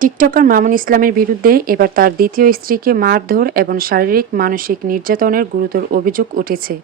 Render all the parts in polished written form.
TikToker Mamun ইসলামের বিরুদ্ধে এবার তার দ্বিতীয় স্ত্রীকে মারধর এবং শারীরিক মানসিক নির্যাতনের গুরুতর অভিযোগ উঠেছে।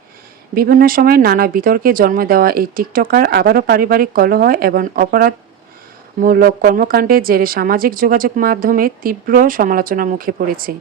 বিভিন্ন সময় নানা বিতর্কে জন্ম দেওয়া এই টিকটকার আবারও পারিবারিক কলহ এবং অপরাধমূলক কর্মকাণ্ডের জেরে সামাজিক যোগাযোগ মাধ্যমে তীব্র সমালোচনার মুখে পড়েছে।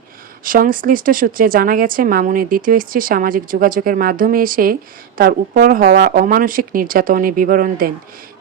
সংশ্লিষ্ট সূত্রে জানা গেছে, মামুনের দ্বিতীয় স্ত্রী সামাজিক যোগাযোগের মাধ্যমে এসে তার উপর হওয়া অমানসিক নির্যাতনের বিবরণ দেন।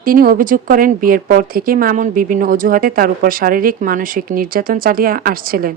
তিনি অভিযোগ করেন, বিয়ের পর থেকেই মামুন বিভিন্ন অজুহাতে তার উপর শারীরিক মানসিক নির্যাতন চালিয়ে আসছিলেন।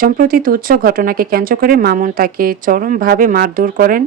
সম্প্রতি তুচ্ছ ঘটনাকে কেন্দ্র করে মামুন তাকে চরমভাবে মারধর করেন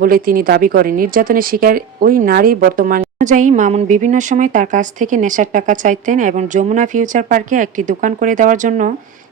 বলে তিনি দাবি করেন। নির্যাতনের শিকার ওই নারী বর্তমান অনুযায়ী মামুন বিভিন্ন সময় তার কাছ থেকে নেশার টাকা চাইতেন এবং যমুনা ফিউচার পার্কে একটি দোকান করে দেওয়ার জন্য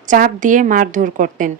চাপ দিয়ে মারধর করতেন।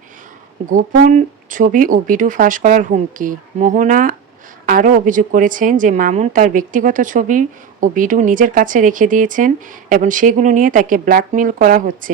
গোপন ছবি ও ভিডিও ফাঁস করার হুমকি। মোহনা আরও অভিযোগ করেছেন যে মামুন তার ব্যক্তিগত ছবি ও ভিডিও নিজের কাছে রেখে দিয়েছেন এবং সেগুলো নিয়ে তাকে ব্ল্যাকমেল করা হচ্ছে।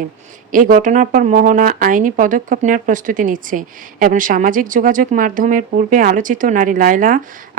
এই ঘটনার পর মোহনা আইনি পদক্ষেপ নেওয়ার প্রস্তুতি নিচ্ছে এবং সামাজিক যোগাযোগ মাধ্যমের পূর্বে আলোচিত নারী লায়লা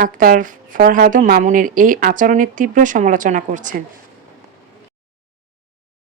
আক্তার ফরহাদও মামুনের এই আচরণের তীব্র সমালোচনা করছেন।